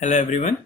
Hello everyone.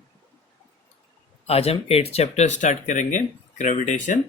आज हम 8th chapter start करेंगे, ग्रेविटेशन।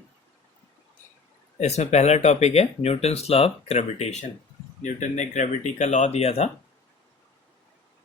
इसमें पहला टॉपिक है Newton's law of gravitation. Newton ने ग्रेविटी का लॉ दिया था।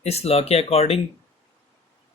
इस लॉ के अकॉर्डिंग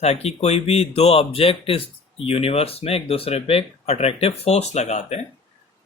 था कि कोई भी दो ऑब्जेक्ट इस यूनिवर्स में एक दूसरे पे एक अट्रैक्टिव फोर्स लगाते हैं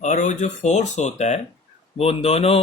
और वो जो फोर्स होता है वो उन दोनों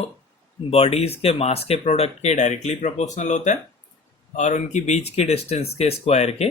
बॉडीज़ के मास के प्रोडक्ट के डायरेक्टली प्रोपोर्शनल होता है और उनकी बीच की डिस्टेंस के स्क्वायर के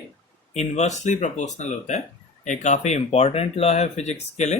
इन्वर्सली प्रोपोर्शनल होता है। एक काफ़ी इंपॉर्टेंट लॉ है फिजिक्स के लिए।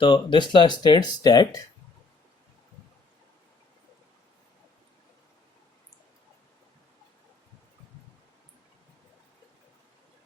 तो this law states that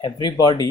every body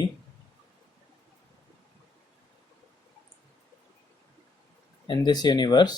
in this universe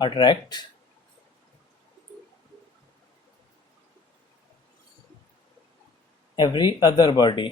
attract every other body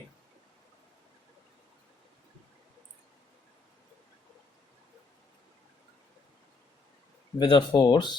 with a force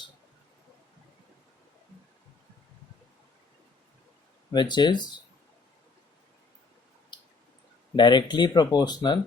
which is directly proportional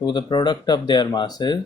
to the product of their masses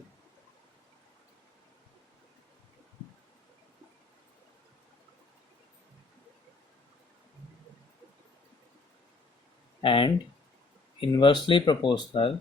and inversely proportional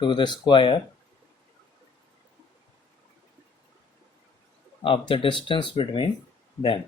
to the square of the distance between them.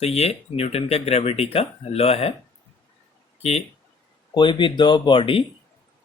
तो ये Newton का gravity का law है कि कोई भी दो body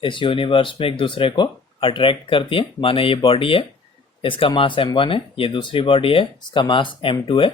इस यूनिवर्स में एक दूसरे को अट्रैक्ट करती है। माने ये बॉडी है, इसका मास m1 है, ये दूसरी बॉडी है, इसका मास m2 है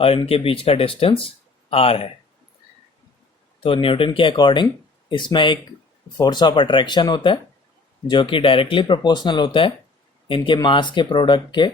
और इनके बीच का डिस्टेंस r है। तो न्यूटन के अकॉर्डिंग इसमें एक फोर्स ऑफ अट्रैक्शन होता है जो कि डायरेक्टली प्रोपोर्शनल होता है इनके मास के प्रोडक्ट के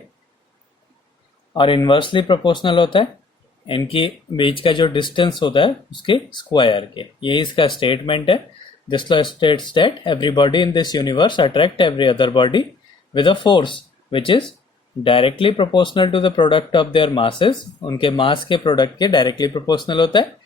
और इन्वर्सली प्रोपोर्शनल होता है इनकी बीच का जो डिस्टेंस होता है उसके स्क्वायर के। यही इसका स्टेटमेंट है। This law states that every body in this universe attract every other body with a force which is directly proportional to the product of their masses. उनके मास के प्रोडक्ट के डायरेक्टली प्रोपोर्शनल होता है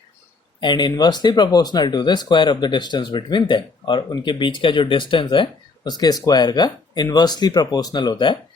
and inversely proportional to the square of the distance between them. और उनके बीच का जो distance है उसके स्क्वायर का इन्वर्सली प्रोपोर्शनल होता है।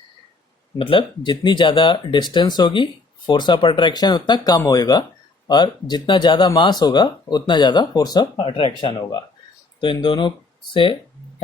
मतलब जितनी ज़्यादा डिस्टेंस होगी फोर्स ऑफ अट्रैक्शन उतना कम होएगा और जितना ज़्यादा मास होगा उतना ज़्यादा फोर्स ऑफ अट्रैक्शन होगा। तो इन दोनों से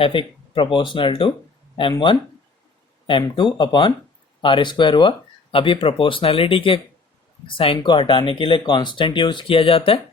F proportional to m1 m2 upon r square हुआ। अब ये प्रोपोर्शनलिटी के साइन को हटाने के लिए कांस्टेंट यूज किया जाता है।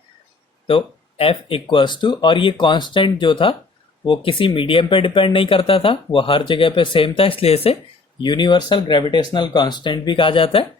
तो F इक्वल्स टू, और ये कांस्टेंट जो था वो किसी मीडियम पे डिपेंड नहीं करता था, वो हर जगह पे सेम था, इसलिए इसे यूनिवर्सल ग्रेविटेशनल कांस्टेंट भी कहा जाता है।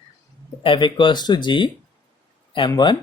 F equals to g m1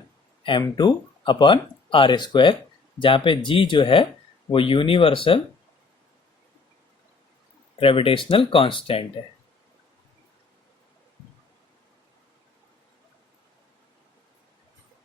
m2 upon r square, जहाँ पे g जो है वो यूनिवर्सल ग्रेविटेशनल कांस्टेंट है।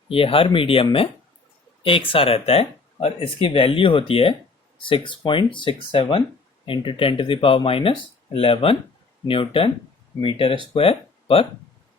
ये हर मीडियम में एक सा रहता है और इसकी वैल्यू होती है 6.67 इंटू 10⁻⁻11 न्यूटन मीटर स्क्वायर पर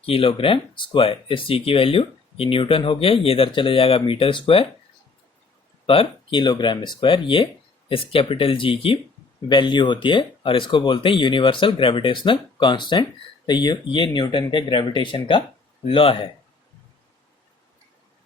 किलोग्राम स्क्वायर। इस जी की वैल्यू, ये न्यूटन हो गया, ये इधर चले जाएगा मीटर स्क्वायर पर किलोग्राम स्क्वायर। ये इस कैपिटल जी की वैल्यू होती है और इसको बोलते हैं यूनिवर्सल ग्रेविटेशनल कांस्टेंट। तो ये न्यूटन के ग्रेविटेशन का लॉ है।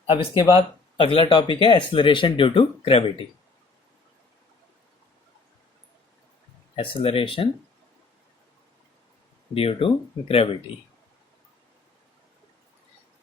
अब इसके बाद अगला टॉपिक है acceleration due to gravity. Acceleration due to gravity.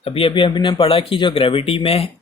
अभी हमने पढ़ा कि जो ग्रेविटी में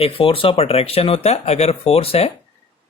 एक फोर्स ऑफ अट्रैक्शन होता है, अगर फोर्स है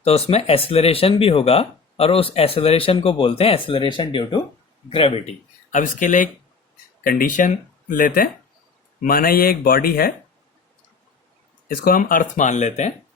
तो उसमें एक्सेलरेशन भी होगा और उस एक्सेलरेशन को बोलते हैं एक्सेलरेशन ड्यू टू ग्रेविटी। अब इसके लिए एक कंडीशन लेते हैं, माना ये एक बॉडी है, इसको हम अर्थ मान लेते हैं।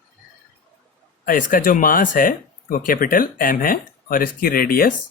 इसका जो मास है वो कैपिटल M है और इसकी रेडियस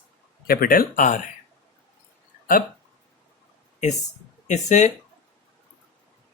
कैपिटल R है। अब इससे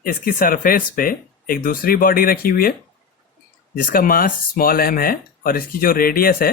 इसकी सरफेस पे एक दूसरी बॉडी रखी हुई है जिसका मास स्मॉल m है और इसकी जो रेडियस है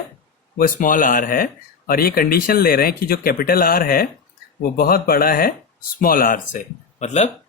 वो स्मॉल r है, और ये कंडीशन ले रहे हैं कि जो कैपिटल R है वो बहुत बड़ा है स्मॉल r से, मतलब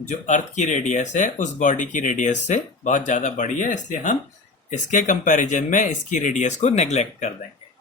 जो अर्थ की रेडियस है उस बॉडी की रेडियस से बहुत ज़्यादा बड़ी है, इसलिए हम इसके कंपैरिजन में इसकी रेडियस को नेग्लेक्ट कर देंगे।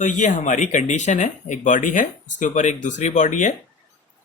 तो ये हमारी कंडीशन है, एक बॉडी है उसके ऊपर एक दूसरी बॉडी है।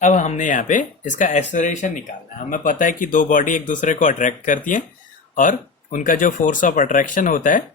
अब हमने यहाँ पे इसका एक्सेलरेशन निकालना है। हमें पता है कि दो बॉडी एक दूसरे को अट्रैक्ट करती हैं और उनका जो फोर्स ऑफ अट्रैक्शन होता है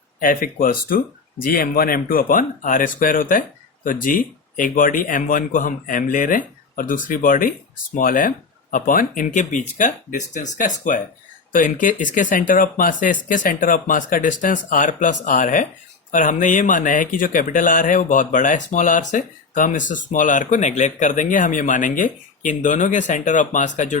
F equals to G m1 m2 upon r square होता है। तो g, एक बॉडी m1 को हम m ले रहे हैं और दूसरी बॉडी स्मॉल m अपॉन इनके बीच का डिस्टेंस का स्क्वायर। तो इसके सेंटर ऑफ मास से इसके सेंटर ऑफ मास का डिस्टेंस r प्लस r है, और हमने ये माना है कि जो कैपिटल R है वो बहुत बड़ा है स्मॉल r से, तो हम इस स्मॉल r को नेग्लेक्ट कर देंगे। हम ये मानेंगे कि इन दोनों के सेंटर ऑफ मास का जो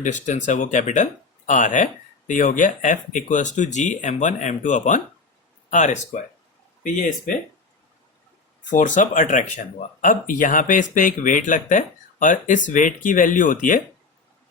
डिस्टेंस है वो कैपिटल R है। तो ये हो गया F equals to G m1 m2 upon r square. तो ये इस पे फोर्स ऑफ अट्रैक्शन हुआ। अब यहाँ पे इस पे एक वेट लगता है और इस वेट की वैल्यू होती है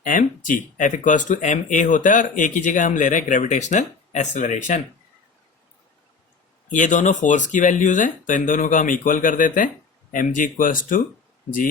mg। F equals to ma होता है और a की जगह हम ले रहे हैं ग्रेविटेशनल एक्सेलरेशन। ये दोनों फोर्स की वैल्यूज हैं तो इन दोनों को हम इक्वल कर देते हैं। mg equals to G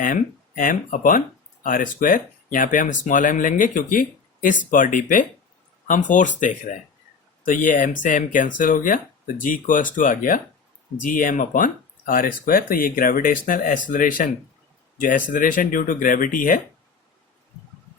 m upon r square. यहाँ पे हम स्मॉल m लेंगे क्योंकि इस बॉडी पे हम फोर्स देख रहे हैं, तो ये m से m कैंसिल हो गया, तो g इक्वल्स टू आ गया जी m अपॉन r स्क्वायर। तो ये ग्रेविटेशनल एक्सेलरेशन, जो एक्सेलरेशन ड्यू टू ग्रेविटी है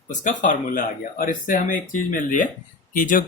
उसका फार्मूला आ गया। और इससे हमें एक चीज मिल रही है कि जो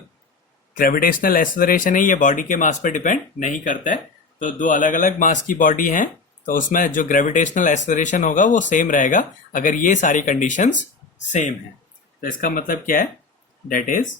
ग्रेविटेशनल एक्सेलरेशन है ये बॉडी के मास पर डिपेंड नहीं करता है। तो दो अलग अलग मास की बॉडी हैं तो उसमें जो ग्रेविटेशनल एक्सेलरेशन होगा वो सेम रहेगा अगर ये सारी कंडीशंस सेम हैं। तो इसका मतलब क्या है, that is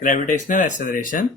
gravitational acceleration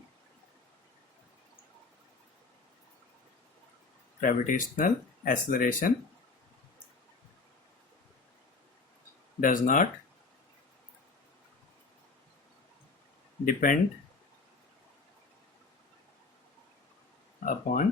does not depend upon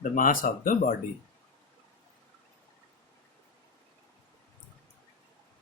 the mass of the body।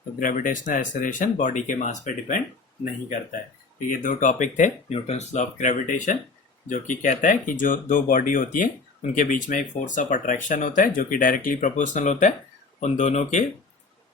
तो ग्रेविटेशनल एक्सेलरेशन बॉडी के मास पे डिपेंड नहीं करता है। तो ये दो टॉपिक थे न्यूटन्स लॉ ऑफ ग्रेविटेशन, जो कि कहता है कि जो दो बॉडी होती है उनके बीच में एक फोर्स ऑफ अट्रैक्शन होता है जो कि डायरेक्टली प्रोपोर्शनल होता है उन दोनों के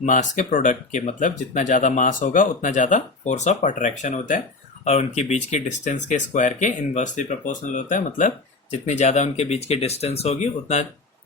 मास के प्रोडक्ट के, मतलब जितना ज़्यादा मास होगा उतना ज़्यादा फोर्स ऑफ अट्रैक्शन होता है, और उनके बीच के डिस्टेंस के स्क्वायर के इनवर्सली प्रोपोर्शनल होता है, मतलब जितनी ज़्यादा उनके बीच की डिस्टेंस होगी उतना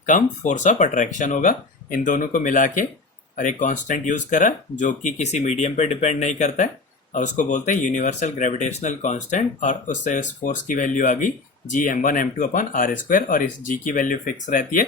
कम फोर्स ऑफ अट्रैक्शन होगा। इन दोनों को मिला के और एक कांस्टेंट यूज़ करा जो कि किसी मीडियम पे डिपेंड नहीं करता है और उसको बोलते हैं यूनिवर्सल ग्रेविटेशनल कांस्टेंट, और उससे उस फोर्स की वैल्यू आ गई जी m1 m2 upon r square, और इस g की वैल्यू फिक्स रहती है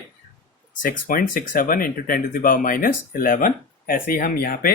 6.67 इंटू 10⁻11। ऐसे ही हम यहाँ पे,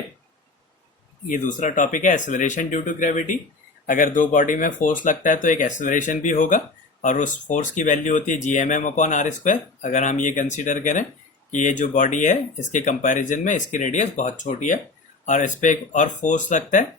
ये दूसरा टॉपिक है एक्सेलरेशन ड्यू टू ग्रेविटी। अगर दो बॉडी में फोर्स लगता है तो एक एक्सेलरेशन भी होगा और उस फोर्स की वैल्यू होती है जी m अपॉन r स्क्वायर। अगर हम ये कंसीडर करें कि ये जो बॉडी है इसके कंपैरिजन में इसकी रेडियस बहुत छोटी है और इस पर एक और फोर्स लगता है,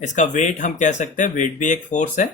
इसका वेट हम कह सकते हैं, वेट भी एक फोर्स है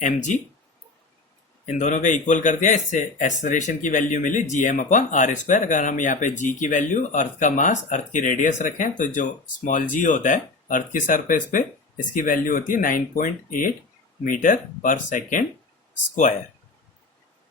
mg। इन दोनों को इक्वल कर दिया, इससे एक्सेलरेशन की वैल्यू मिली जी m अपॉन r स्क्वायर। अगर हम यहाँ पे g की वैल्यू, अर्थ का मास, अर्थ की रेडियस रखें तो जो स्मॉल g होता है अर्थ की सरफेस पे, इसकी वैल्यू होती है 9.8 मीटर पर सेकेंड स्क्वायर।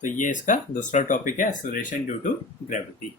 तो ये इसका दूसरा टॉपिक है एक्सेलरेशन ड्यू टू ग्रेविटी।